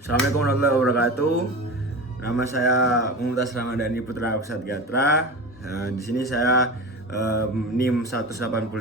Assalamualaikum warahmatullahi wabarakatuh. Nama saya Mumtaz Ramadhani Putra Pusat Gatra. Di sini saya NIM 185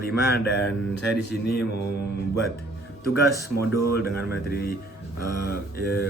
dan saya di sini mau membuat tugas modul dengan materi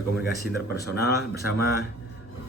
komunikasi interpersonal bersama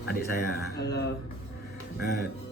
adik saya. Halo.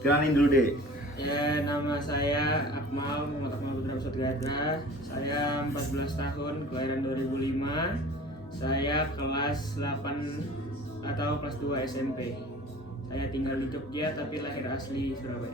Kenalin dulu deh. Ya, nama saya Akmal Putra Pusat Gatra. Saya 14 tahun, kelahiran 2005. Saya kelas 8 atau kelas 2 SMP. Saya tinggal di Jogja tapi lahir asli Surabaya.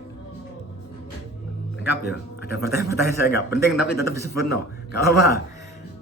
Lengkap ya. Ada pertanyaan-pertanyaan saya nggak penting tapi tetap disebut no. Gak apa.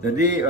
Jadi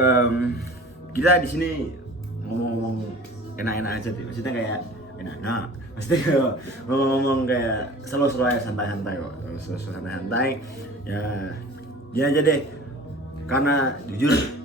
kita di sini ngomong-ngomong enak-enak aja sih. Maksudnya kayak enak-enak. Maksudnya ngomong kayak slow-slow aja, santai-santai kok. Slow-slow santai-santai. Ya aja deh. Karena jujur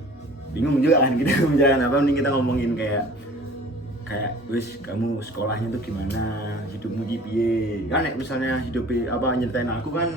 bingung juga kan kita menjalan apa, mending kita ngomongin kayak wis kamu sekolahnya tuh gimana, hidupmu piye kan, misalnya hidup apa nyeritain aku kan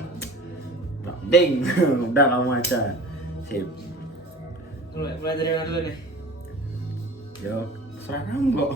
gak penting. Udah kamu aja sip. Mulai dari mana dulu nih? Yo serah kamu kok.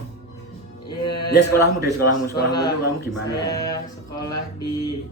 Ya, Sekolahmu itu kamu gimana? Saya sekolah di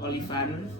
Olivan.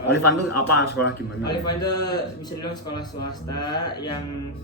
Olivan tuh apa, sekolah gimana? Olivan itu bisa dibilang sekolah swasta yang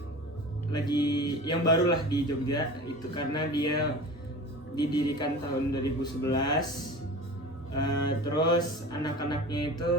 baru lah di Jogja, itu karena dia didirikan tahun 2011. Terus anak-anaknya itu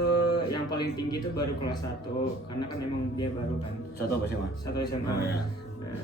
yang paling tinggi itu baru kelas 1 karena kan emang dia baru kan. Satu apa sih mas? Satu SMA. Oh, ya.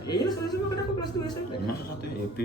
Iya satu SMA karena aku kelas 2 SMP. Masa satu EP?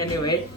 Anyway,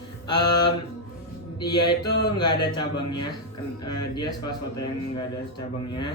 dia itu nggak ada cabangnya kan, dia sekolah swasta yang nggak ada cabangnya.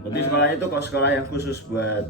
Berarti sekolahnya itu kok sekolah yang khusus buat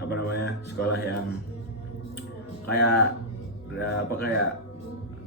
apa namanya, sekolah yang kayak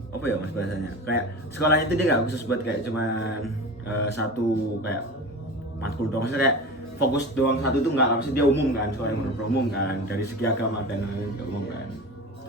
apa ya mas bahasanya, kayak sekolahnya itu dia nggak khusus buat kayak cuman satu kayak matkul doang, maksudnya kayak fokus doang satu tuh nggak, maksudnya dia umum kan, sekolah yang umum kan, dari segi agama dan lain-lain juga umum kan.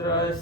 Terus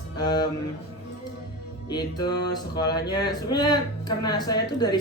itu sekolahnya sebenarnya karena saya tuh dari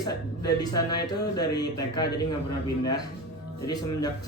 sana itu dari TK jadi nggak pernah pindah. Jadi semenjak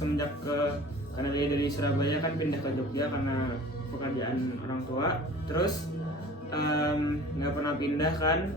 karena dia dari Surabaya kan pindah ke Jogja karena pekerjaan orang tua. Terus nggak pernah pindah kan.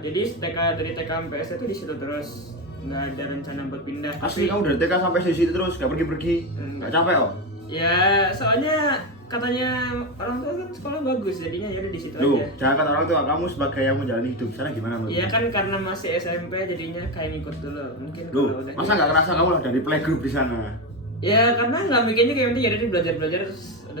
Jadi dari TK sampai SD itu di situ terus, nggak ada rencana buat pindah. Asli kamu dari TK sampai di situ terus nggak pergi-pergi, nggak capek kok? Ya soalnya katanya orang tua kan sekolah bagus, jadinya ya udah di situ Loh, aja. jangan kata orang tua, kamu sebagai yang menjalani hidup sana gimana menurut? Iya kan karena masih SMP jadinya kayak ngikut dulu mungkin. Loh, kalau udah masa nggak kerasa kamu lah dari playgroup di sana? ya karena nggak mikirnya kayak penting, jadi belajar terus ada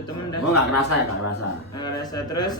teman dah. Oh nggak kerasa ya, nggak kerasa. Nggak ngerasa. Terus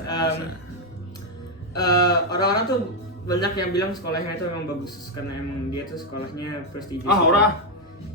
orang-orang tuh banyak yang bilang sekolahnya itu emang bagus karena emang dia tuh sekolahnya prestigious. Ora.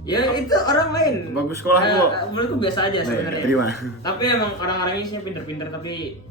Ya itu orang lain. Bagus sekolah kok. Menurutku biasa aja sebenarnya. Terima. Tapi emang orang-orangnya sih pinter-pinter, tapi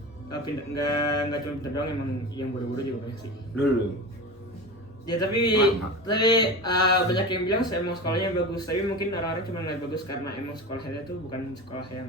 pinter nggak cuma pinter doang, emang yang bodoh-bodoh juga banyak sih. Dulu. Ya tapi banyak yang bilang emang sekolahnya bagus, tapi mungkin orang-orang cuma ngeliat bagus karena emang sekolahnya tuh bukan sekolah yang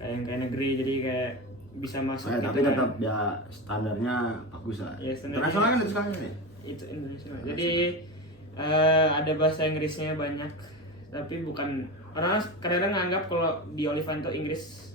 kayak negeri, jadi kayak bisa masuk gitu. Tapi tetap ya standarnya bagus lah. Ya, standarnya internasional kan itu sekolahnya nih. Itu Indonesia. Jadi ada bahasa Inggrisnya banyak, tapi bukan, orang kadang-kadang nganggap kalau di Olivan tuh Inggris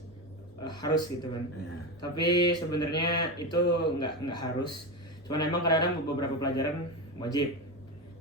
harus gitu kan. Ya. Tapi sebenarnya itu nggak harus. Cuman emang kadang-kadang beberapa pelajaran wajib.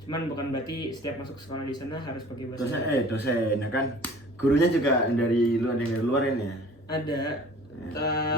Cuman bukan berarti setiap masuk sekolah di sana harus pakai bahasa. Dosen, ya kan gurunya juga dari luar, ini ya. Ada.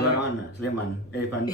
Luar mana? Sleman. Bandung.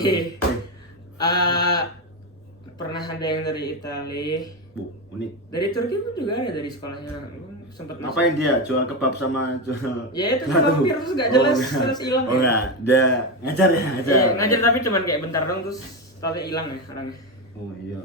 Pernah ada yang dari Italia. Bu, unik. Dari Turki pun juga ada dari sekolahnya. Sempat masuk. Ngapain dia? Jual kebab sama jual. Ya itu kan vampir terus gak jelas, terus hilang. Oh enggak, dia ngajar ya, ngajar. Iya, ngajar tapi cuman kayak bentar dong terus tahu hilang ya orangnya. Oh iya.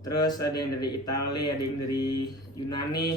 Terus ada yang dari Italia, ada yang dari Yunani.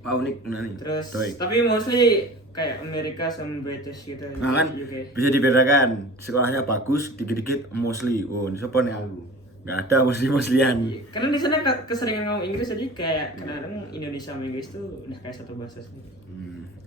Pak unik nih. Terus Baik. tapi mostly kayak Amerika sama British gitu. Nah kan UK. bisa dibedakan, sekolahnya bagus, dikit-dikit mostly. Oh, ini siapa nih aku? Nggak ada mostly-mostlian. Karena di sana keseringan ngomong Inggris, jadi kayak kadang-kadang Indonesia sama Inggris tuh udah kayak satu bahasa sendiri.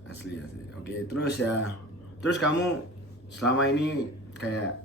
Asli. Oke, terus kamu selama ini kayak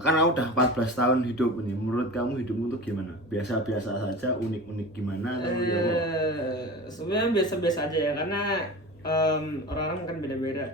kan kamu udah 14 tahun hidup nih. Menurut kamu hidupmu tuh gimana? Biasa-biasa saja, unik-unik gimana? Sebenarnya biasa-biasa aja ya, karena orang-orang kan beda-beda.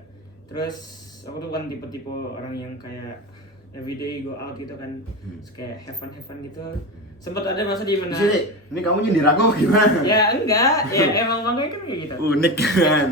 Terus aku tuh kan tipe-tipe orang yang kayak everyday go out gitu kan, terus kayak have fun gitu. Sempat ada masa di mana Sih, ini kamu nyindir aku apa gimana? ya enggak, ya emang makanya kan kayak gitu. Unik kan.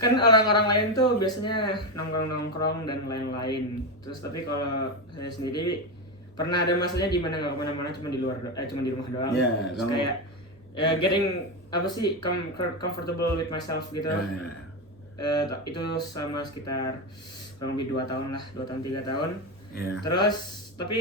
Kan orang-orang lain tuh biasanya nongkrong dan lain-lain. Terus tapi kalau saya sendiri pernah ada masanya di mana nggak kemana-mana, cuma di cuma di rumah doang. Ya, Terus kamu- kayak ya getting apa sih comfortable with myself gitu. Itu sama sekitar kurang lebih 2 tahun lah, 2 tahun 3 tahun. Ya. Terus tapi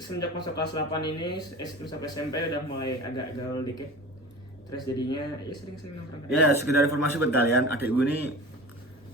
semenjak masuk kelas 8 ini sampai SMP udah mulai agak gaul dikit. Terus jadinya ya sering-sering nongkrong. Ya, sekedar informasi buat kalian, adik gue ini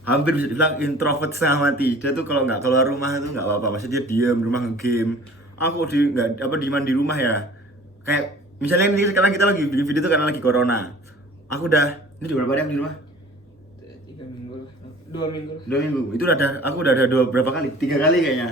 hampir bisa dibilang introvert setengah mati. Dia tuh kalau nggak keluar rumah tuh nggak apa-apa, maksudnya dia diem rumah nge-game. Aku nggak dieman di rumah ya. Kayak misalnya ini sekarang kita lagi bikin video tuh karena lagi corona. Aku ini udah berapa hari yang di rumah? 3 minggu lah, 2 minggu lah. 2 minggu. Aku udah ada berapa kali? 3 kali kayaknya.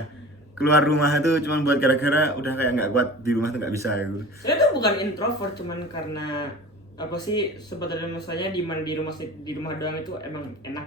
Keluar rumah tuh cuman buat gara-gara udah kayak nggak kuat di rumah tuh nggak bisa gitu. Saya tuh bukan introvert, cuman karena apa sih, sebetulnya masanya di rumah doang itu emang enak.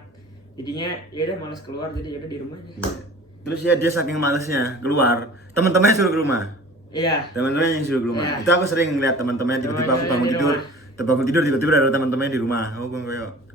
Jadinya ya udah malas keluar, jadi ya udah di rumah aja. Iya. Terus ya dia saking malesnya keluar, teman-temannya suruh ke rumah. Iya. Teman-temannya yang suruh ke rumah. Iya. Itu aku sering ngeliat teman-temannya tiba-tiba aku bangun Teman-temannya di tidur. rumah. Terbangun tidur tiba-tiba ada teman-temannya di rumah. Oh, gue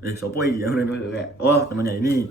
kayak sopo iki ya kayak oh, temannya ini.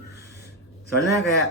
Soalnya kayak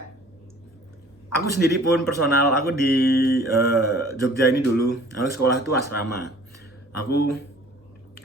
aku sendiri pun personal, aku di Jogja ini dulu, aku sekolah tuh asrama. Aku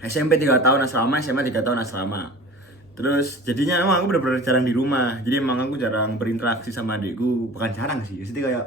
SMP 3 tahun asrama, SMA 3 tahun asrama. Terus jadinya emang aku bener-bener jarang di rumah. Jadi emang aku jarang berinteraksi sama adikku. Bukan jarang sih, jadi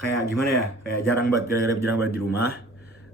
kayak gimana ya? Kayak jarang banget, gara-gara jarang banget di rumah.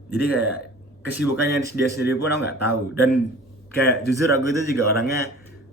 Jadi kayak kesibukannya dia sendiri pun aku nggak tahu. Dan kayak jujur aku itu juga orangnya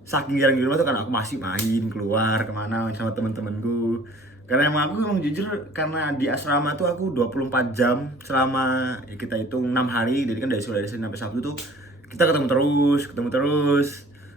saking jarang di rumah tuh karena aku masih main keluar kemana sama temen-temenku. Karena emang jujur karena di asrama tuh aku 24 jam selama ya kita hitung 6 hari. Jadi kan dari Senin sampai Sabtu tuh kita ketemu terus.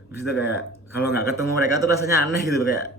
Habis itu kayak kalau nggak ketemu mereka tuh rasanya aneh gitu, kayak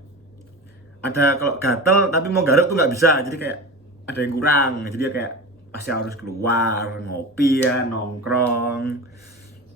ada kalau gatel tapi mau garuk tuh nggak bisa, jadi kayak ada yang kurang. Jadi ya kayak pasti harus keluar ngopi ya, nongkrong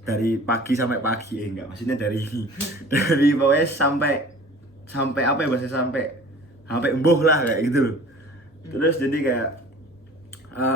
dari pagi sampai pagi, enggak maksudnya dari pokoknya sampai apa ya bahasa, sampai embuh lah kayak gitu loh. Terus jadi kayak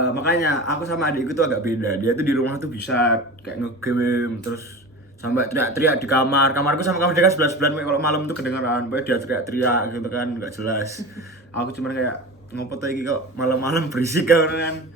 makanya aku sama adikku tuh agak beda. Dia tuh di rumah tuh bisa kayak nge-game terus sampai teriak-teriak di kamarku sama kamar dia kan sebelah-sebelahan. Kalau malam tuh kedengeran pokoknya dia teriak-teriak gitu kan, nggak jelas. Aku cuman kayak ngopo tuh iki kok malam-malam berisik kan.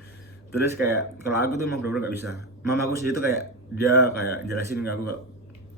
Terus kayak kalau aku tuh emang bener-bener nggak bisa. Mamaku sendiri tuh kayak dia kayak jelasin ke aku,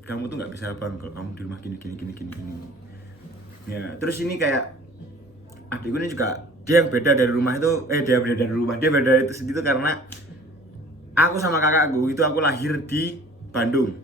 kamu tuh nggak bisa bang kalau kamu di rumah gini. Ya terus ini kayak adikku ini juga dia yang beda dari rumah itu, dia beda itu sendiri tuh karena aku sama kakakku itu aku lahir di Bandung.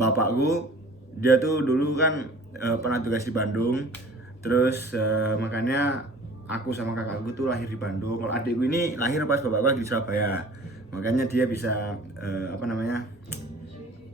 Bapakku dia tuh dulu kan pernah tugas di Bandung, terus makanya aku sama kakakku tuh lahir di Bandung. Kalau adikku ini lahir pas bapakku lagi di Surabaya, makanya dia bisa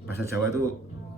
bahasa Jawa tuh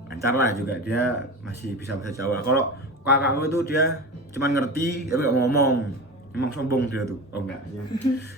lancar lah juga, dia masih bisa bahasa Jawa. Kalau kakakku tuh dia cuman ngerti tapi gak ngomong, emang sombong dia tuh. Oh enggak,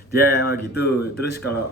dia emang gitu. Terus kalau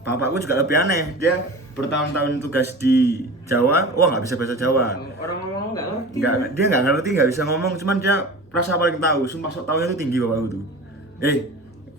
bapakku juga lebih aneh, dia bertahun-tahun tugas di Jawa, nggak bisa bahasa Jawa. Orang ngomong nggak ngerti. Dia nggak ngerti, nggak bisa ngomong, cuman dia rasa paling tahu. Sumpah sok tahunya tuh tinggi bapakku tuh.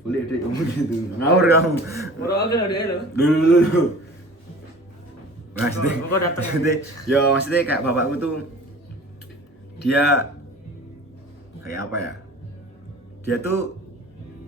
Boleh deh kamu gitu, ngawur kamu. Baru agak dia lo. Dulu. Maksudnya, Kok datang? maksudnya kayak bapakku tuh dia kayak apa ya? Dia tuh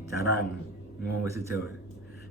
jarang ngomong bahasa Jawa.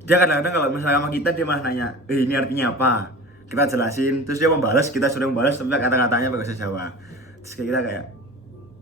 Dia kadang-kadang kalau misalnya sama kita dia malah nanya, ini artinya apa? Kita jelasin, terus dia membalas, kita sudah membalas tapi kata-katanya pakai bahasa Jawa. Terus kayak kita kayak,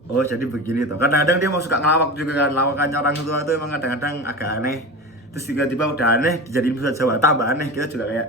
oh jadi begini toh. Kadang-kadang dia mau suka ngelawak juga kan, lawakannya orang tua tuh emang kadang-kadang agak aneh. Terus tiba-tiba udah aneh dijadiin bahasa Jawa, tambah aneh. Kita juga kayak,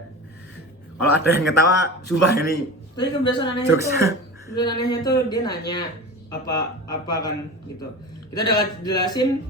kalau ada yang ketawa, sumpah ini. Tapi kebiasaan anehnya tuh dia nanya apa kan gitu. Kita udah jelasin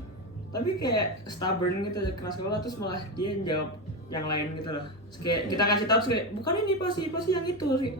tapi kayak stubborn gitu, keras kepala, terus malah dia jawab yang lain gitu loh. Terus kayak kita kasih tahu kayak bukan ini pasti yang itu sih.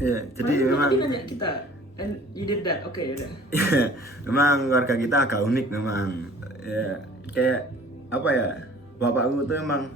Iya, jadi memang dia nanya kita and you did that. Oke, udah. memang keluarga kita agak unik memang. Ya, kayak apa ya? Bapakku tuh emang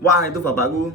itu bapakku.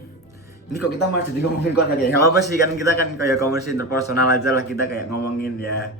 Ini kok kita malah jadi ngomongin keluarga kayak apa sih, kan kita kan kayak komunikasi interpersonal aja lah, kita kayak ngomongin ya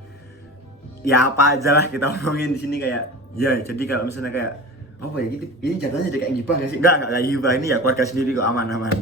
ya apa aja lah kita omongin di sini kayak ya jadi kalau misalnya kayak apa ya gitu ini jatuhnya jadi kayak gibah gak sih? Enggak kayak gibah, ini ya keluarga sendiri kok aman-aman.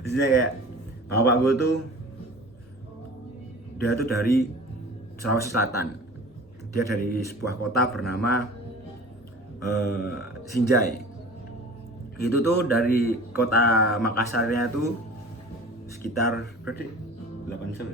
Maksudnya kayak bapak gue tuh dia tuh dari Sulawesi Selatan. Dia dari sebuah kota bernama Sinjai. Itu tuh dari kota Makassarnya tuh sekitar berarti 8 jam.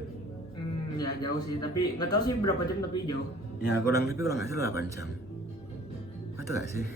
Ya jauh sih, tapi nggak tahu sih berapa jam tapi jauh. Ya kurang lebih kalau nggak salah 8 jam. Atau nggak sih?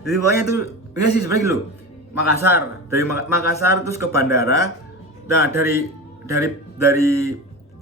Jadi pokoknya tuh ini sih sebenarnya gitu. Makassar, dari Makassar terus ke bandara. Nah, dari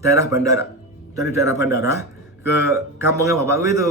daerah bandara ke kampungnya bapakku itu.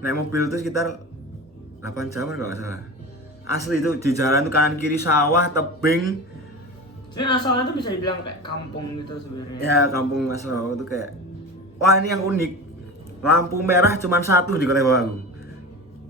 Naik mobil itu sekitar 8 jam kalau nggak salah. Asli itu di jalan tuh kanan kiri sawah, tebing. Sebenarnya asalnya tuh bisa dibilang kayak kampung gitu sebenarnya. Ya, kampung Mas Rawa itu kayak wah ini yang unik. Lampu merah cuma satu di kota bapakku.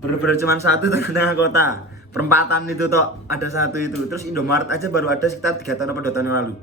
Bener-bener cuma satu di tengah kota. Perempatan itu toh ada satu itu. Terus Indomaret aja baru ada sekitar 3 tahun atau 2 tahun yang lalu.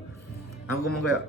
Aku ngomong kayak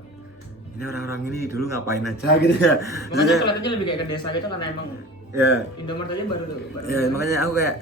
ini orang-orang ini dulu ngapain aja gitu ya. Makanya kelihatannya lebih kayak ke desa gitu karena emang Ya, Indomaret aja baru. ya makanya aku kayak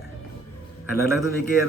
kadang-kadang tuh mikir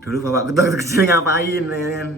dulu bapakku tuh waktu kecil ngapain ya kan.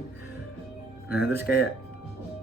Nah terus kayak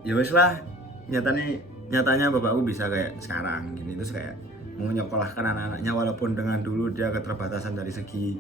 ya wes lah nyatanya bapakku bisa kayak sekarang gini, terus kayak mau nyekolahkan anak-anaknya walaupun dengan dulu dia keterbatasan dari segi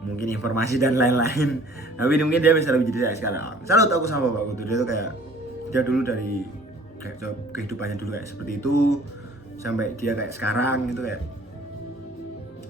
mungkin informasi dan lain-lain, tapi mungkin dia bisa lebih jadi saya sekarang. Salut aku sama bapakku tuh, dia tuh kayak dia dulu dari kayak kehidupannya dulu kayak seperti itu sampai dia kayak sekarang gitu kayak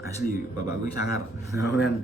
asli bapakku sangar kan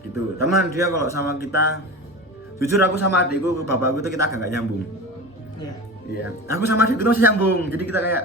gitu. Teman dia kalau sama kita jujur aku sama adikku ke bapakku tuh kita agak gak nyambung. Iya, aku sama adikku tuh masih nyambung. Jadi kita kayak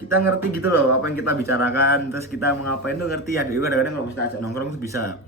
kita ngerti gitu loh apa yang kita bicarakan, terus kita mau ngapain tuh ngerti. Adikku kadang-kadang kalau kita ajak nongkrong tuh bisa.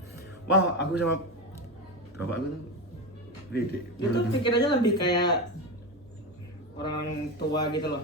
Wah, aku sama bapakku tuh beda. Itu pikirannya lebih kayak orang tua gitu loh.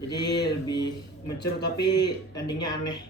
Jadi lebih mature tapi endingnya aneh.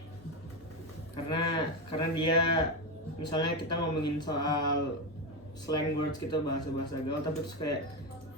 Karena dia misalnya kita ngomongin soal slang words gitu, bahasa-bahasa gaul, tapi terus kayak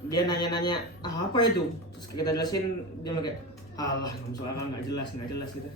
dia nanya-nanya apa itu, terus kita jelasin dia kayak alah soal nggak jelas gitu.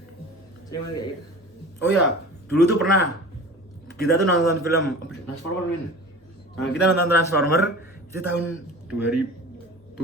Saya kayak gitu. Oh ya, dulu tuh pernah kita tuh nonton film Transformer ini. Nah, kita nonton Transformer itu tahun 2000.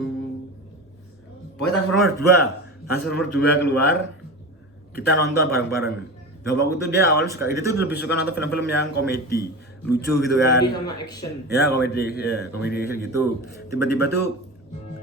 Pokoknya Transformer 2 keluar. Kita nonton bareng-bareng. Bapakku tuh dia awalnya suka, dia tuh lebih suka nonton film-film yang komedi, lucu gitu kan. Komedi sama action. Ya komedi action gitu. Tiba-tiba tuh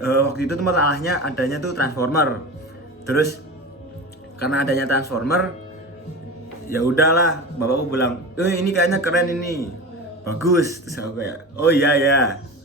waktu itu tuh masalahnya adanya tuh Transformer. Terus karena adanya Transformer, ya udahlah, bapakku bilang, ini kayaknya keren ini, bagus. Terus aku kayak, oh iya ya.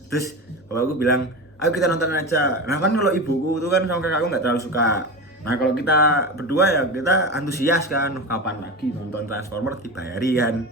Terus bapakku bilang, ayo kita nonton aja. Nah kan kalau ibuku tuh kan sama kakakku nggak terlalu suka. Nah kalau kita berdua ya kita antusias kan, kapan lagi nonton Transformer dibayari kan,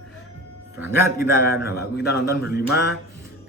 berangkat kita kan. Bapakku kita nonton berlima,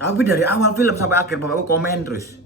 tapi dari awal film sampai akhir bapakku komen terus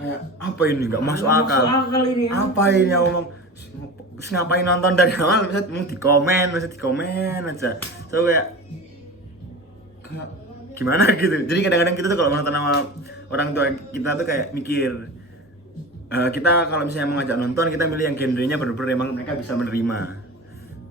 kayak apa ini nggak masuk akal ini, apa ini aku ngomong ngapain nonton dari awal misalnya dikomen aja. So kayak gimana gitu. Jadi kadang-kadang kita tuh kalau nonton sama orang tua kita tuh kayak mikir kita kalau misalnya mau ngajak nonton kita milih yang genrenya bener-bener emang mereka bisa menerima.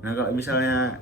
Nah kalau misalnya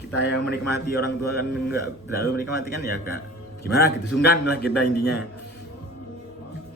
kita yang menikmati orang tua kan nggak terlalu menikmati kan ya agak gimana gitu, sungkan lah kita intinya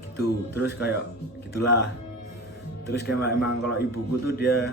gitu. Terus kayak gitulah. Terus kayak emang kalau ibuku tuh dia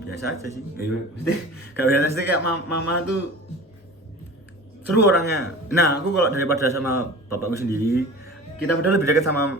biasa aja sih, kayak biasa sih, kayak mama tuh seru orangnya. Nah aku kalau daripada sama bapakku sendiri, kita berdua lebih dekat sama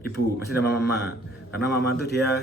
ibu, masih sama mama. Karena mama tuh dia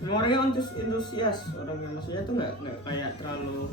orangnya antusias, orangnya maksudnya tuh nggak kayak terlalu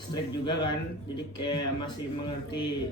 strict juga kan, jadi kayak masih mengerti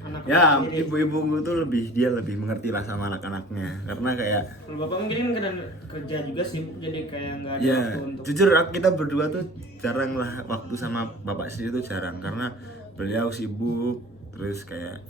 anak ya sendiri. ibu-ibu tuh dia lebih mengerti lah sama anak-anaknya. Karena kayak kalau bapak mungkin kadang kerja juga sibuk, jadi kayak nggak ada ya waktu untuk jujur kita berdua tuh jarang lah waktu sama bapak sendiri tuh jarang, karena beliau sibuk. Terus kayak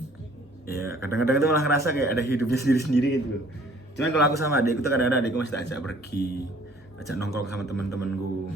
ya kadang-kadang itu malah ngerasa kayak ada hidupnya sendiri-sendiri gitu. Cuman kalau aku sama adikku tuh kadang-kadang adikku masih tak ajak pergi, ajak nongkrong sama teman-temanku.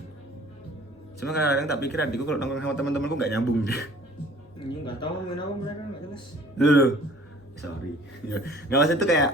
Cuma kadang-kadang tak pikir adikku kalau nongkrong sama teman-temanku nggak nyambung dia. ini nggak tahu ngomongin apa mereka nggak jelas. Dulu, sorry. Ya, nggak maksud itu kayak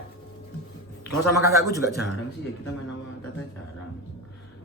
kalau sama kakakku juga jarang sih ya, kita main sama tata jarang.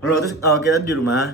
Lalu terus kita di rumah,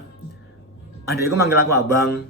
adikku manggil aku abang,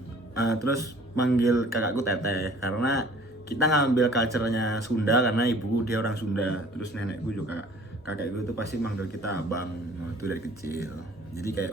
terus manggil kakakku teteh karena kita ngambil culture-nya Sunda karena ibuku dia orang Sunda, terus nenekku juga kakekku itu pasti manggil kita abang waktu dari kecil. Jadi kayak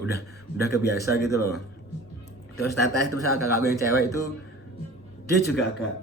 udah kebiasa gitu loh. Terus teteh terus kakakku yang cewek itu dia juga agak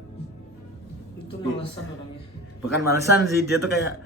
Itu malesan orangnya. bukan malesan sih, dia tuh kayak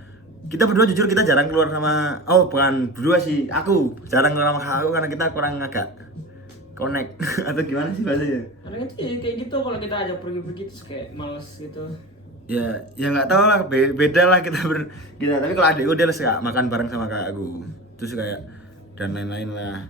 kita berdua jujur kita jarang keluar sama bukan berdua sih, aku jarang keluar sama kakakku karena kita kurang agak connect atau gimana sih bahasanya. Karena itu ya kayak gitu kalau kita ajak pergi-pergi terus kayak males gitu. Ya nggak tahu lah, beda lah kita, tapi kalau adikku dia suka makan bareng sama kakakku terus kayak dan lain-lain lah.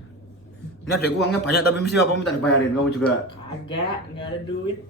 Ini adikku uangnya banyak tapi mesti apa minta dibayarin, kamu juga Kagak, nggak ada duit.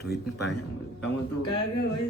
duitnya banyak kamu tuh. Kagak, woy.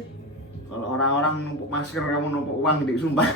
Kalau orang-orang numpuk masker kamu numpuk uang gede sumpah.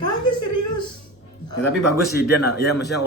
Kagak serius. Ya, tapi bagus sih dia, ya maksudnya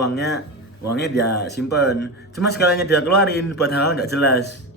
uangnya dia simpen, cuma sekalinya dia keluarin buat hal nggak jelas.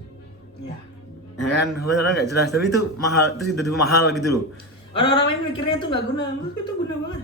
Ya. Ya kan, buat hal nggak jelas tapi itu mahal, terus itu mahal gitu loh. Orang-orang lain mikirnya itu nggak guna, menurut itu guna banget.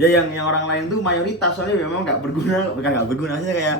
Ya yang orang lain tuh mayoritas soalnya memang nggak berguna, bukan nggak berguna aja kayak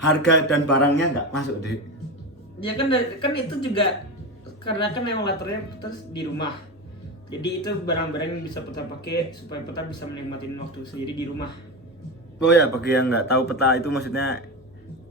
harga dan barangnya nggak masuk deh. Ya kan itu juga karena kan emulatornya terus di rumah. Jadi itu barang-barang yang bisa peta pakai supaya peta bisa menikmati waktu sendiri di rumah. Oh ya, bagi yang nggak tahu peta itu maksudnya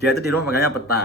dia tuh di rumah panggilnya peta.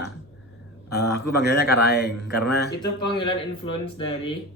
Aku panggilnya karaeng karena Itu panggilan influence dari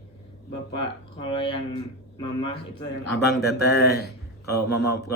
bapak. Kalau yang mama itu yang abang teteh. Kalau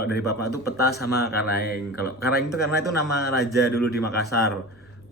dari bapak itu peta sama karaeng. Kalau karaeng itu karena itu nama raja dulu di Makassar.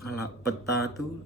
Kalau peta tuh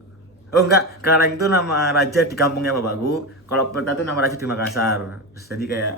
enggak, karaeng itu nama raja di kampungnya bapakku. Kalau peta tuh nama raja di Makassar. Terus jadi kayak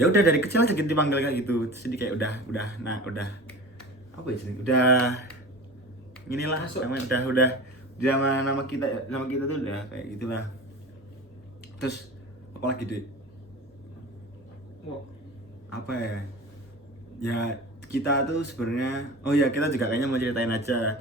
ya udah dari kecil aja gitu dipanggil kayak gitu. Terus jadi kayak udah apa ya sih? Udah inilah Masuk. namanya udah nama kita tuh udah kayak gitulah. Terus apa lagi deh? Wow. Apa ya kita tuh sebenarnya kita juga kayaknya mau ceritain aja.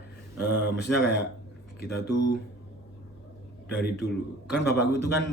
Maksudnya kayak kita tuh dari dulu kan bapakku tuh kan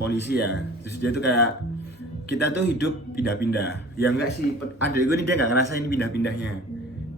polisi ya, terus dia tuh kayak kita tuh hidup pindah-pindah ya enggak sih, adikku ini dia nggak ngerasain pindah-pindahnya,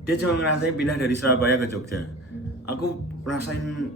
dia cuma ngerasain pindah dari Surabaya ke Jogja. Aku ngerasain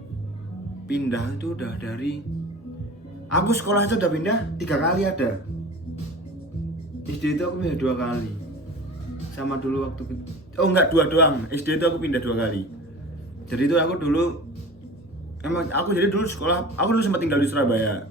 pindah itu udah dari aku sekolah aja udah pindah 3 kali ada. SD itu aku pindah 2 kali. Sama dulu waktu enggak 2 doang. SD itu aku pindah 2 kali. Jadi itu aku dulu jadi dulu sekolah, aku dulu sempat tinggal di Surabaya.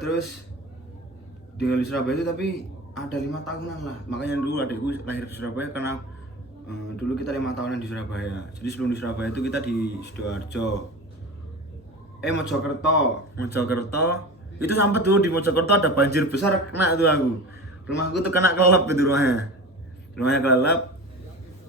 Terus tinggal di Surabaya itu tapi ada 5 tahunan lah. Makanya dulu adikku lahir di Surabaya karena dulu kita 5 tahunan di Surabaya. Jadi sebelum di Surabaya itu kita di Sidoarjo. Mojokerto. Itu sampai dulu di Mojokerto ada banjir besar, kena tuh aku. Rumahku tuh kena kelelep itu rumahnya kelelep.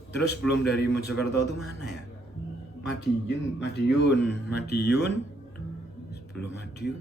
Terus belum dari Mojokerto tuh mana ya? Madiun. Sebelum Madiun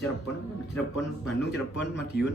Cirebon, Bandung, Madiun.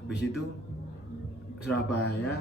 Habis itu Surabaya,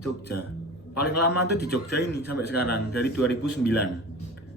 Jogja. Paling lama tuh di Jogja ini sampai sekarang dari 2009.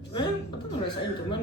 Sebenarnya aku ngerasain cuman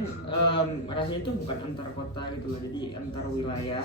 rasanya itu bukan antar kota gitu loh, jadi antar wilayah.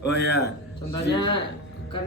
Oh ya. Contohnya kan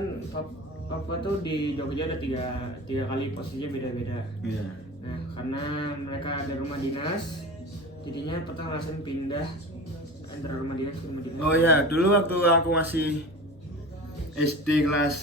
papa tuh di Jogja ada tiga kali posisinya beda-beda. Iya. Nah karena mereka ada rumah dinas, jadinya peta ngerasain pindah antara rumah dinas ke rumah dinas. Oh ya, dulu waktu aku masih SD kelas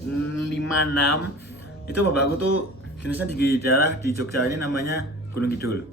5-6 itu bapakku tuh dinasnya di daerah di Jogja ini namanya Gunung Kidul.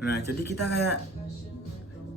Nah jadi kita kayak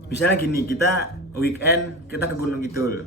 misalnya gini, kita weekend kita ke Gunung Kidul.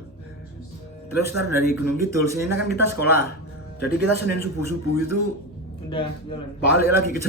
Terus ntar dari Gunung Kidul sini kan kita sekolah. Jadi kita Senin subuh itu Udah jalan. balik lagi ke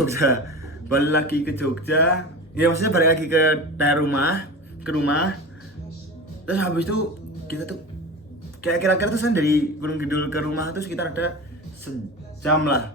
Jogja. Ya maksudnya balik lagi ke rumah. Terus habis itu kita tuh kayak kira-kira tuh kan dari Gunung Kidul ke rumah tuh sekitar ada sejam lah.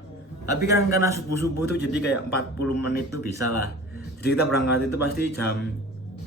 Tapi kan karena subuh tuh jadi kayak 40 menit tuh bisa lah. Jadi kita berangkat itu pasti jam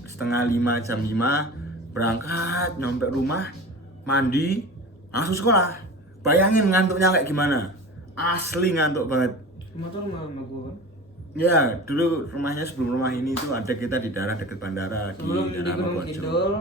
4:30, jam 5 berangkat, nyampe rumah, mandi, langsung sekolah. Bayangin ngantuknya kayak gimana? Asli ngantuk banget. Rumah tuh rumah gua kan. Ya, dulu rumahnya sebelum rumah ini tuh ada kita di daerah dekat bandara Sebelum di di daerah Gunung Magojo. Kidul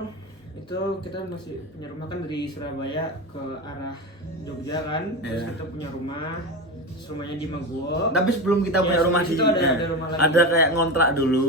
itu kita masih punya rumah kan dari Surabaya ke arah Jogja kan. Terus Iya. kita punya rumah, terus rumahnya di Maguwo. Tapi sebelum kita Ya, punya rumah di sebelum itu ada rumah lagi. ada kayak ngontrak dulu,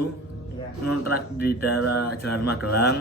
Ya. ngontrak di daerah Jalan Magelang.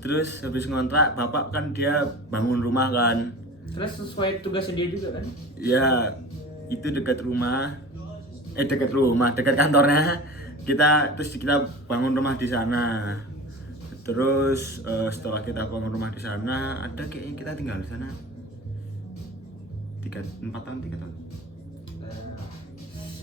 Terus habis ngontrak, bapak kan dia bangun rumah kan. Terus sesuai tugasnya dia juga kan. Ya, itu dekat rumah. Dekat kantornya. Terus kita bangun rumah di sana. Terus setelah kita bangun rumah di sana, ada kayaknya kita tinggal di sana 4 tahun, 3 tahun.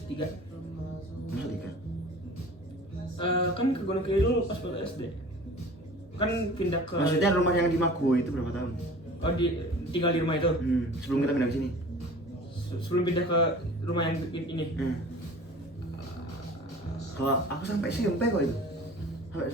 3. Masa 3? Kan ke Gunung Kidul pas waktu SD. Kan pindah ke Maksudnya rumah yang di Mago itu berapa tahun? Oh, tinggal di rumah itu. Sebelum kita pindah ke sini. Sebelum pindah ke rumah yang ini. Kalau aku sampai SMP kok itu. Sampai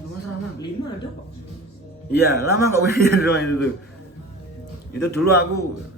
rumah asrama. 5 ada kok. Iya, lama kok pindah di rumah itu tuh. Itu dulu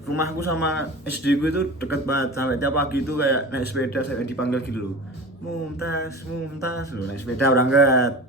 rumahku sama SD ku itu deket banget, sampai tiap pagi itu kayak naik sepeda saya dipanggil gitu loh. Mumtaz loh, naik sepeda berangkat.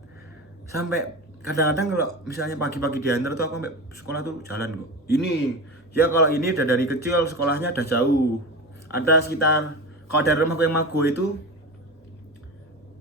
Sampai kadang-kadang kalau misalnya pagi-pagi diantar tuh aku sampai sekolah tuh jalan kok. Ini ya kalau ini udah dari kecil sekolahnya udah jauh. Ada sekitar kalau dari rumahku yang Mago itu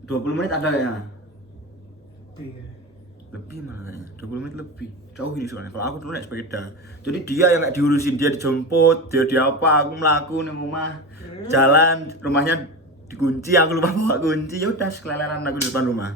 20 menit ada kayaknya. Lebih malah kayaknya, 20 menit lebih. Jauh ini soalnya. Kalau aku dulu naik sepeda. Jadi dia yang kayak diurusin, dia dijemput, dia apa, aku melaku nih rumah. Jalan, rumahnya dikunci, aku lupa bawa kunci. Ya udah keleleran aku di depan rumah.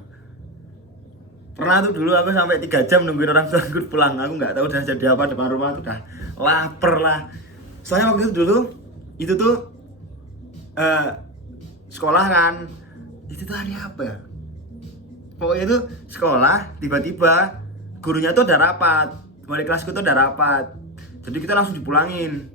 Pernah tuh dulu aku sampai 3 jam nungguin orang tua aku pulang. Aku nggak tahu udah jadi apa depan rumah tuh, udah lapar lah. Soalnya waktu itu tuh sekolah kan. Itu tuh hari apa ya? Pokoknya itu sekolah, tiba-tiba gurunya tuh ada rapat, wali kelasku tuh ada rapat, jadi kita langsung dipulangin.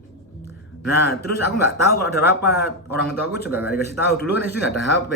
Nah terus aku nggak tahu kalau ada rapat, orang tua aku juga nggak dikasih tahu. Dulu kan SD nggak ada HP,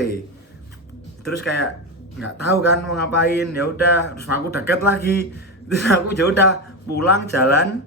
terus kayak nggak tahu kan mau ngapain. Ya udah, terus aku deket lagi, terus aku ya udah pulang jalan.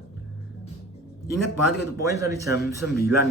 Ingat banget itu, pokoknya dari jam 9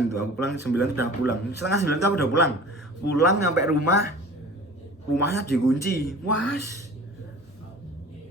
itu aku pulang, 9 udah pulang, setengah 9 itu aku udah pulang nyampe rumahnya dikunci.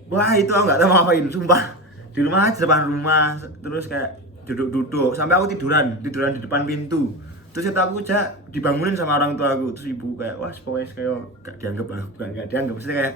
Wah itu aku nggak tahu mau ngapain, sumpah. Di rumah aja, depan rumah, terus kayak duduk sampai aku tiduran di depan pintu. Terus itu aku aja dibangunin sama orang tua aku. Terus ibu kayak wah pokoknya kayak gak dianggap lah, bukan gak dianggap, maksudnya kayak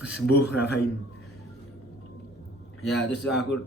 sembuh ngapain. Ya terus aku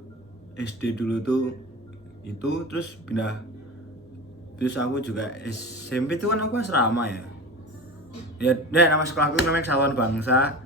SD dulu tuh itu, terus pindah. Terus aku juga SMP tuh kan aku asrama ya. Nama sekolahku namanya Kesatuan Bangsa.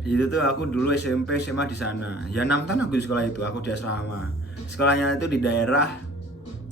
Itu tuh aku dulu SMP SMA di sana. Ya 6 tahun aku di sekolah itu, aku di asrama. Sekolahnya itu di daerah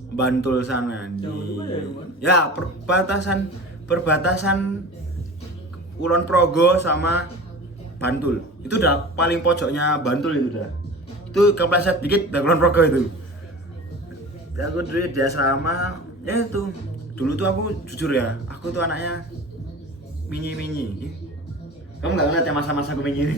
Bantul sana, ya perbatasan Kulon Progo sama Bantul. Itu udah paling pojoknya Bantul itu udah. Itu kepleset dikit udah Kulon Progo itu. Aku dulu di asrama, ya itu. Dulu tuh aku jujur ya, aku tuh anaknya minyi. Kamu nggak ngeliat ya masa-masa aku minyi?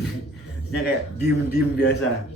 Nya kayak diem biasa.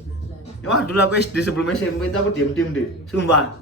Wah dulu aku SD sebelum SMP itu aku diem deh, sumpah.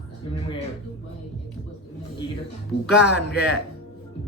Gitu. Bukan kayak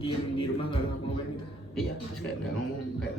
Diem di rumah nggak ngapa-ngapain gitu. iya, terus kayak nggak ngomong, kayak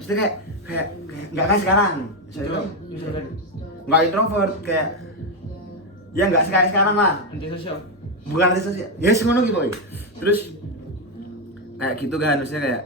nggak kayak sekarang. Misalkan Nggak introvert, kayak ya nggak sekarang lah. antisosial. Bukan antisosial, ya semuanya gitu boy. Terus kayak gitu kan, maksudnya kayak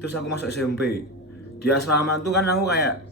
terus aku masuk SMP di asrama tuh kan aku kayak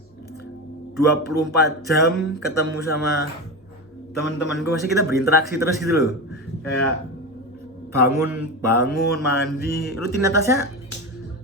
24 jam ketemu sama teman-temanku, masih kita berinteraksi terus gitu loh. Kayak bangun mandi, rutinitasnya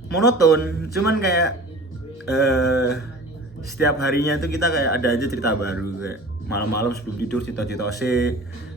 monoton, cuman kayak setiap harinya itu kita kayak ada aja cerita baru. Kayak malam-malam sebelum tidur cerita-cerita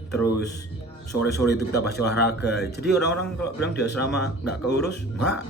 terus sore-sore itu kita pasti olahraga. Jadi orang-orang kalau bilang di asrama nggak keurus, enggak.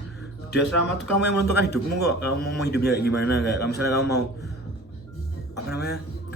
Di asrama tuh kamu yang menentukan hidupmu kok. Kamu mau hidupnya kayak gimana, kayak kalau misalnya kamu mau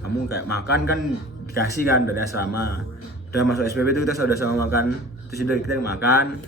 kamu kayak makan kan dikasih kan dari asrama. Udah masuk SPP itu kita sudah sama makan, terus udah kita makan.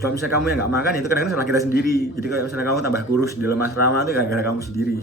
Kalau misalnya kamu yang nggak makan itu kadang-kadang salah kita sendiri. Jadi kalau misalnya kamu tambah kurus di dalam asrama itu gara-gara kamu sendiri.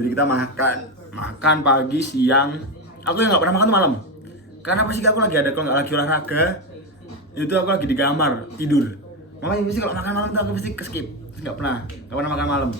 Jadi kita makan pagi, siang. Aku yang nggak pernah makan tuh malam. Karena pasti aku lagi ada, kalau nggak lagi olahraga itu aku lagi di kamar tidur. Makanya pasti kalau makan malam tuh aku pasti skip terus nggak pernah makan malam.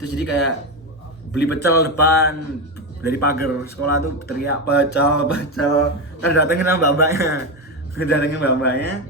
Terus jadi kayak beli pecel depan dari pagar sekolah tuh teriak pecel, kan datengin sama mbaknya,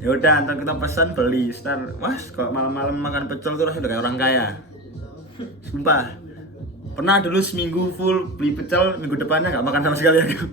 ya udah antar kita pesan beli, ntar mas kalau malam-malam makan pecel tuh rasanya udah kayak orang kaya, sumpah. Pernah dulu seminggu full beli pecel, minggu depannya nggak makan sama sekali aku.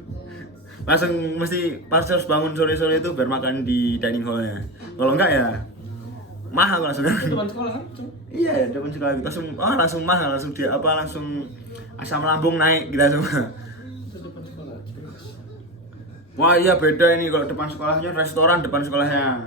Langsung mesti pas harus bangun sore-sore itu biar makan di dining hallnya, kalau enggak ya mahal langsung kan. Itu depan sekolah kan? Iya ya depan sekolah kita langsung mahal, langsung dia langsung asam lambung naik kita semua. Itu depan sekolah. Wah iya beda ini kalau depan sekolahnya, restoran depan sekolahnya.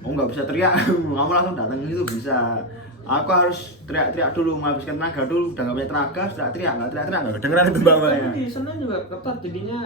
Oh nggak bisa teriak, kamu langsung datang itu bisa. Aku harus teriak-teriak dulu, menghabiskan tenaga dulu, udah nggak punya tenaga, teriak nggak kedengeran itu mbak-mbaknya. Tapi di sana juga ketat, jadinya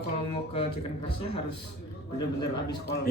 kalau mau ke chicken crustnya harus bener-bener habis sekolah.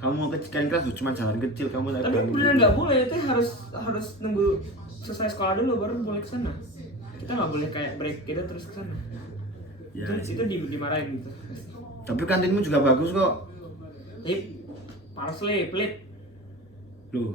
Kamu mau ke chicken crust cuma jalan kecil, kamu lagi. Tapi bener nggak boleh, itu harus nunggu selesai sekolah dulu baru boleh ke sana. Kita nggak boleh kayak break gitu terus ke sana. Ya, itu dimarahin gitu. tapi kantinmu juga bagus kok. Parsley, pelit. Loh,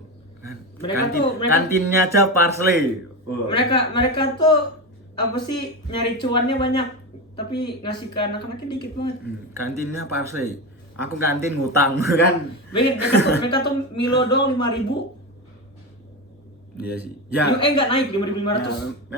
Mereka kantinnya aja parsley. Oh. Mereka tuh apa sih nyari cuannya banyak, tapi ngasih ke anak-anaknya dikit banget. Kantinnya parsley. Aku kantin ngutang kan. Mereka tuh Milo doang 5.000. Iya sih. Ya. Enggak naik 5.500. Ya,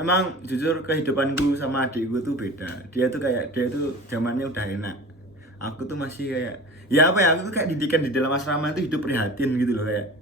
memang jujur kehidupanku sama adikku tuh beda. Dia tuh zamannya udah enak. Aku tuh masih kayak ya apa ya, aku tuh kayak didikan di dalam asrama itu hidup prihatin gitu loh, kayak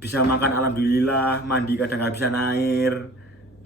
bisa makan alhamdulillah, mandi kadang kehabisan air.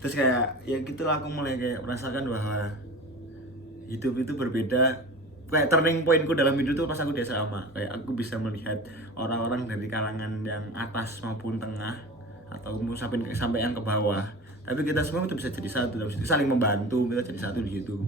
Terus kayak ya gitulah, aku mulai kayak merasakan bahwa hidup itu berbeda. Kayak turning pointku dalam hidup tuh pas aku di asrama. Kayak aku bisa melihat orang-orang dari kalangan yang atas maupun tengah atau sampai yang ke bawah. Tapi kita semua itu bisa jadi satu, saling membantu, kita jadi satu di situ.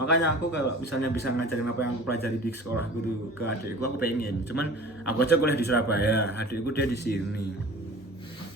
Makanya aku kalau misalnya bisa ngajarin apa yang aku pelajari di sekolahku tuh ke adikku, aku pengen. Cuman aku aja kuliah di Surabaya, adikku dia di sini.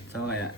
Sama kayak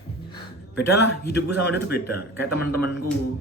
beda lah, hidupku sama dia tuh beda. Kayak teman-temanku.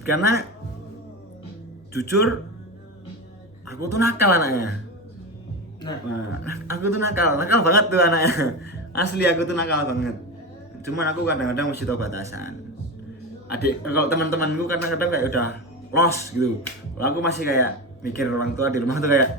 Karena jujur aku tuh nakal anaknya. Nah, aku tuh nakal banget tuh anaknya. Asli aku tuh nakal banget. Cuman aku kadang-kadang mesti tahu batasan. Kalau teman-temanku kadang-kadang kayak udah los gitu. Kalau aku masih kayak mikir orang tua di rumah tuh kayak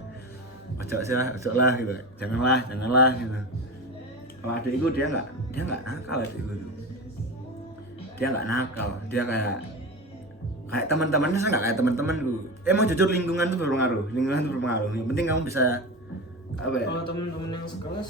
ojo lah gitu. Janganlah gitu. Kalau adikku dia nggak nakal, adikku tuh. Dia nggak nakal, dia kayak teman-temannya, saya nggak kayak teman-temanku. Emang jujur lingkungan tuh berpengaruh. Yang penting kamu bisa apa ya? Kalau teman-teman yang sekelas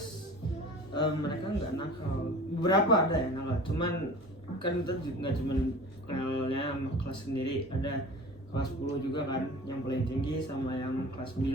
mereka nggak nakal. Beberapa ada yang nakal. Cuman kan itu nggak cuman kenalnya sama kelas sendiri, ada kelas 10 juga kan yang paling tinggi sama yang kelas 9,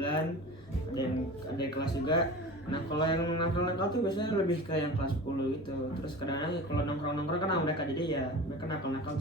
ada yang kelas juga. Nah kalau yang nakal-nakal tuh biasanya lebih ke yang kelas 10 gitu. Terus kadang-kadang kalau nongkrong-nongkrong kan mereka jadi ya mereka nakal-nakal.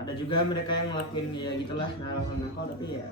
Ada juga mereka yang ngelakuin ya gitulah nakal tapi ya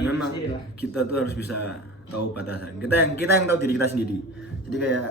memang kita tuh harus bisa tahu batasan. Kita yang tahu diri kita sendiri. Jadi kayak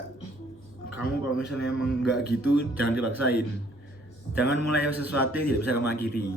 kamu kalau misalnya emang nggak gitu jangan dipaksain. Jangan mulai sesuatu yang tidak bisa kamu akhiri.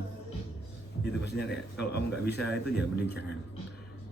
Gitu maksudnya, kayak kalau kamu nggak bisa itu ya mending jangan.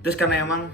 Terus karena emang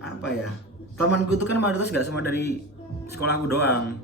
apa ya, temanku tuh kan mayoritas nggak semua dari sekolahku doang.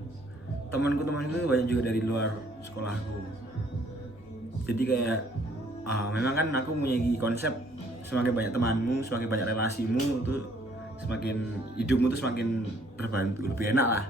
Temanku banyak juga dari luar sekolahku. Jadi kayak memang kan aku punya konsep semakin banyak temanmu, semakin banyak relasimu tuh semakin hidupmu tuh semakin terbantu, lebih enak lah.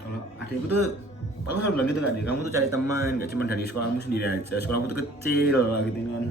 Kalau adikku tuh aku selalu bilang gitu kan, kamu tuh cari teman gak cuma dari sekolahmu sendiri aja. Sekolahmu tuh kecil lah gitu kan.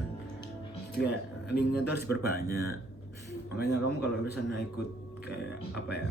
Jadi kayak linknya tuh harus diperbanyak. Makanya kamu kalau misalnya ikut kayak apa ya,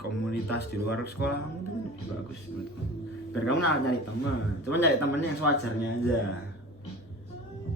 komunitas di luar sekolah kamu tuh lebih bagus menurutku. Biar kamu nyari teman, cuma nyari temannya yang sewajarnya aja.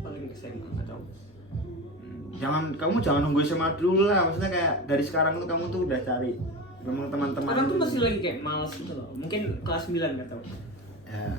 paling SMA atau Kamu jangan nunggu SMA dulu lah, maksudnya kayak dari sekarang tuh kamu tuh udah cari memang teman-teman. sekarang tuh masih lagi kayak malas gitu loh, mungkin kelas 9 nggak tahu ya.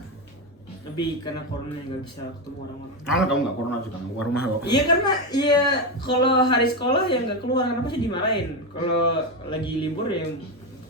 lebih karena corona yang nggak bisa ketemu orang-orang. Kalau kamu nggak corona juga keluar rumah kok. Iya karena kalau hari sekolah ya nggak keluar, kenapa sih dimarahin? Kalau lagi libur ya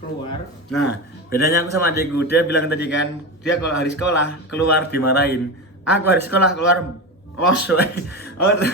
keluar. Nah, bedanya aku sama adikku, dia bilang tadi kan, dia kalau hari sekolah keluar dimarahin. Aku hari sekolah keluar los,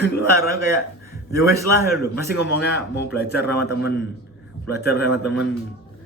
keluar aku kayak ya wes lah, masih ngomongnya mau belajar sama temen, belajar sama temen.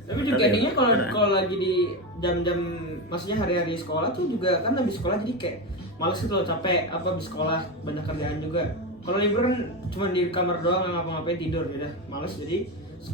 Tapi juga endingnya kalau lagi di jam-jam maksudnya hari-hari sekolah tuh juga kan habis sekolah jadi kayak males gitu loh, capek apa habis sekolah banyak kerjaan juga. Kalau libur kan cuma di kamar doang nggak ngapa-ngapain tidur ya udah males jadi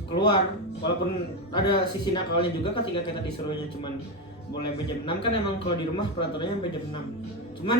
keluar. Walaupun ada sisi nakalnya juga ketika kita disuruhnya cuman boleh sampai jam 6 kan emang kalau di rumah peraturannya sampai jam 6. Cuman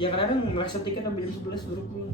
ya kadang-kadang merasa tiket sampai jam 11 baru pulang.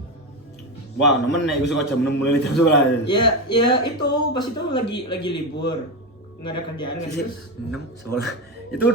Wah, nemen nek gue suka jam 6 mulai jam 11. Ya itu pas itu lagi libur. Nggak ada kerjaan kan terus 6 sekolah. Itu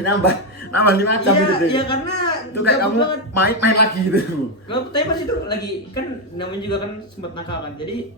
nambah 5 jam gitu deh. Iya karena itu kayak kamu main lagi gitu. Tapi pas itu lagi kan namanya juga kan sempat nakal kan. Jadi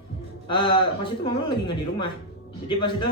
pas itu mama lagi nggak di rumah. Jadi pas itu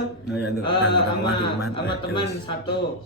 sama teman satu.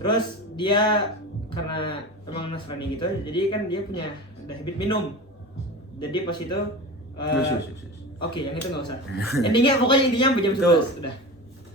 Terus dia karena emang Nasrani gitu, jadi kan dia punya ada habit minum. Jadi pas itu oke, yang itu nggak usah. Intinya sampai jam 11 udah.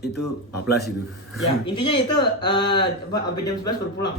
Itu 14 itu. Ya, intinya itu sampai jam 11 baru pulang.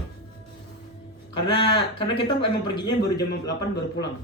Karena kita emang perginya baru jam 8 baru pulang.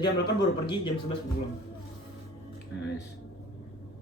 Jam 8 baru pergi, jam 11 baru pulang. Nice.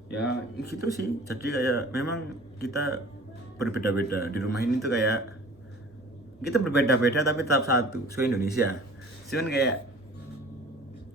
Ya gitu sih. Jadi kayak memang kita berbeda-beda di rumah ini tuh kayak kita berbeda-beda tapi tetap satu. So Indonesia. Cuman kayak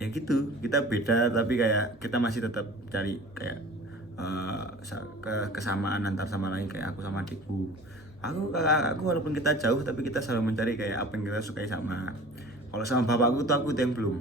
ya gitu, kita beda tapi kayak kita masih tetap cari kayak kesamaan antar sama lain, kayak aku sama adikku. Aku walaupun kita jauh tapi kita selalu mencari kayak apa yang kita sukai sama. Kalau sama bapakku tuh aku tuh yang belum.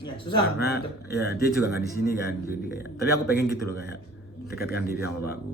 Ya, susah. Karena ya dia juga nggak di sini kan, jadi kayak. Tapi aku pengen gitu loh kayak dekatkan diri sama bapakku.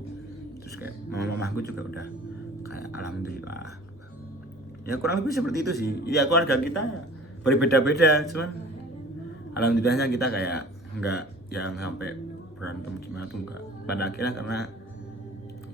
Terus kayak mamaku juga udah kayak alhamdulillah. Ya kurang lebih seperti itu sih. Ya keluarga kita berbeda-beda, cuman alhamdulillahnya kita kayak nggak yang sampai berantem gimana tuh enggak. Pada akhirnya karena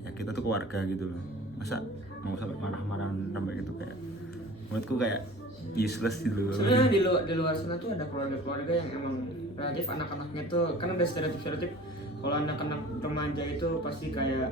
ya kita tuh keluarga gitu loh. Masa mau sampai marah-marahan sampai gitu kayak menurutku kayak useless gitu loh. Sebenarnya di luar sana tuh ada keluarga-keluarga yang emang relatif anak-anaknya tuh kan ada stereotip kalau anak-anak remaja itu pasti kayak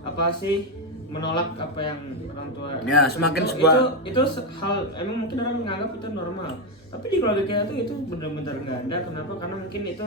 apa sih menolak apa yang orang tua. Ya, semakin sebuah itu hal emang mungkin orang menganggap itu normal. Tapi di keluarga kita tuh itu benar-benar nggak ada. Kenapa? Karena mungkin itu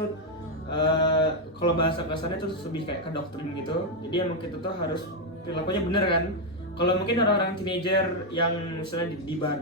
kalau bahasa kasarnya itu lebih kayak ke doktrin gitu. Jadi emang kita tuh harus perilakunya bener kan. Kalau mungkin orang-orang teenager yang misalnya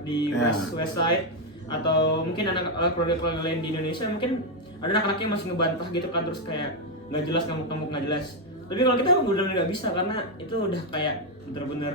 di west side atau mungkin anak keluarga lain di Indonesia mungkin ada anak-anaknya masih ngebantah gitu kan, terus kayak nggak jelas ngamuk-ngamuk nggak jelas. Tapi kalau kita benar-benar nggak bisa karena itu udah kayak bener-bener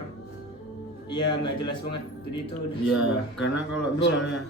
ya nggak jelas banget. Jadi itu udah ya karena kalau misalnya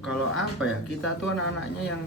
kalau apa ya, kita tuh anak-anaknya yang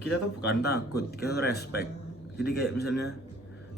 kita tuh bukan takut, kita tuh respect. Jadi kayak misalnya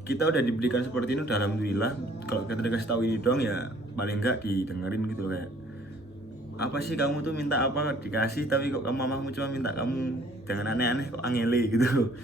kita udah diberikan seperti ini udah alhamdulillah. Kalau kita dikasih tahu ini dong ya paling enggak didengerin gitu kayak apa sih kamu tuh minta apa dikasih, tapi kok kamu mamamu cuma minta kamu jangan aneh-aneh kok angele gitu.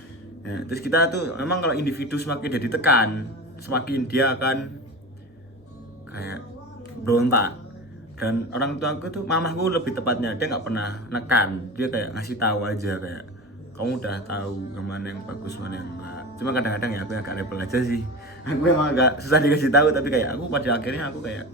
Ya, terus kita tuh memang kalau individu semakin dia ditekan, semakin dia akan kayak berontak. Dan orang tua aku tuh, mamaku lebih tepatnya, dia nggak pernah nekan, dia kayak ngasih tahu aja kayak kamu udah tahu mana yang bagus mana yang enggak. Cuma kadang-kadang ya aku agak rebel aja sih. Aku emang agak susah dikasih tahu, tapi kayak aku pada akhirnya aku kayak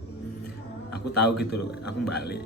aku tahu gitu loh, aku balik.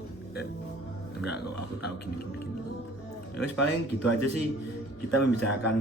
Enggak kok, aku tahu gini. Ya wes paling gitu aja sih kita membicarakan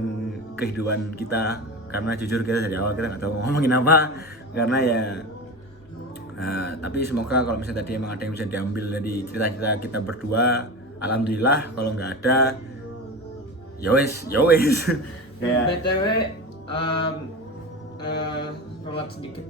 kehidupan kita, karena jujur kita dari awal kita nggak tahu ngomongin apa karena ya tapi semoga kalau misalnya tadi emang ada yang bisa diambil dari cerita-cerita kita berdua, alhamdulillah. Kalau nggak ada ya wes kayak BTW relat sedikit.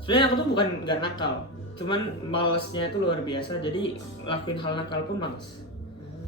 Sebenarnya aku tuh bukan nggak nakal, cuman malesnya itu luar biasa. Jadi lakuin hal nakal pun males.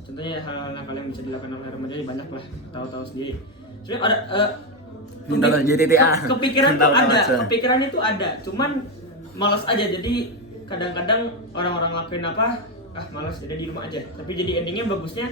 Contohnya hal nakal yang bisa dilakukan oleh remaja banyak lah, tahu-tahu sendiri. Sebenarnya ada kepikiran itu ada, cuman malas aja. Jadi kadang-kadang orang-orang lakuin apa, malas jadi di rumah aja. Tapi jadi endingnya bagusnya,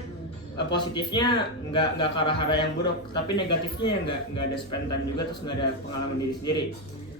positifnya nggak ke arah yang buruk, tapi negatifnya ya nggak ada spend time juga, terus nggak ada pengalaman diri sendiri.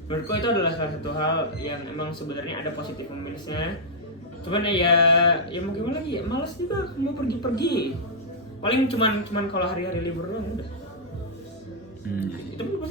Menurutku itu adalah salah satu hal yang emang sebenarnya ada positif minusnya. Cuman ya mau gimana lagi ya, malas juga mau pergi-pergi. Paling cuman kalau hari-hari libur doang udah. Itu pun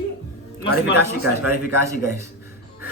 pasti klarifikasi guys.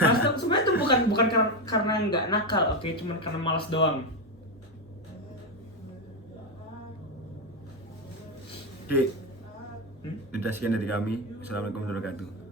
Malas sebenarnya itu bukan karena nggak nakal, oke, cuman karena malas doang. Dik, Sudah sekian dari kami. Assalamualaikum warahmatullahi wabarakatuh.